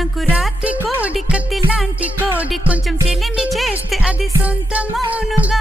సంకురాత్రి కోడి కత్తి లాంటి కోడి కొంచెం చెలిమి చేస్తే అది సొంతమౌనుగా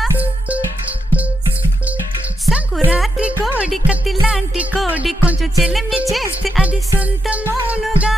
సంకురాత్రి కోడి కత్తి లాంటి కోడి కొంచెం చెలిమి చేస్తే అది సొంతమౌనుగా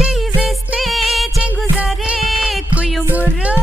చెయ్యి వేస్తే చెంగుజారే కుయుముర్రో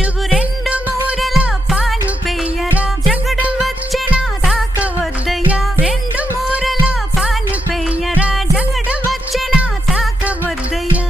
నువ్వు రెండు మూరల పాను పెయ్యరా జగడం వచ్చేనా తాకవద్దయ్యా రెండు మూరల పాను పెయ్యరా జగడం వచ్చేనా తాకవద్దయ్యా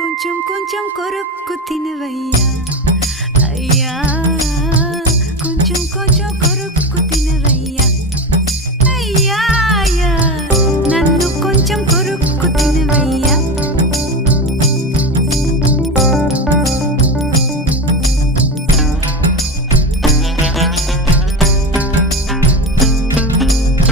కొంచెం కొంచెం కొరుక్కు తినవయ్యా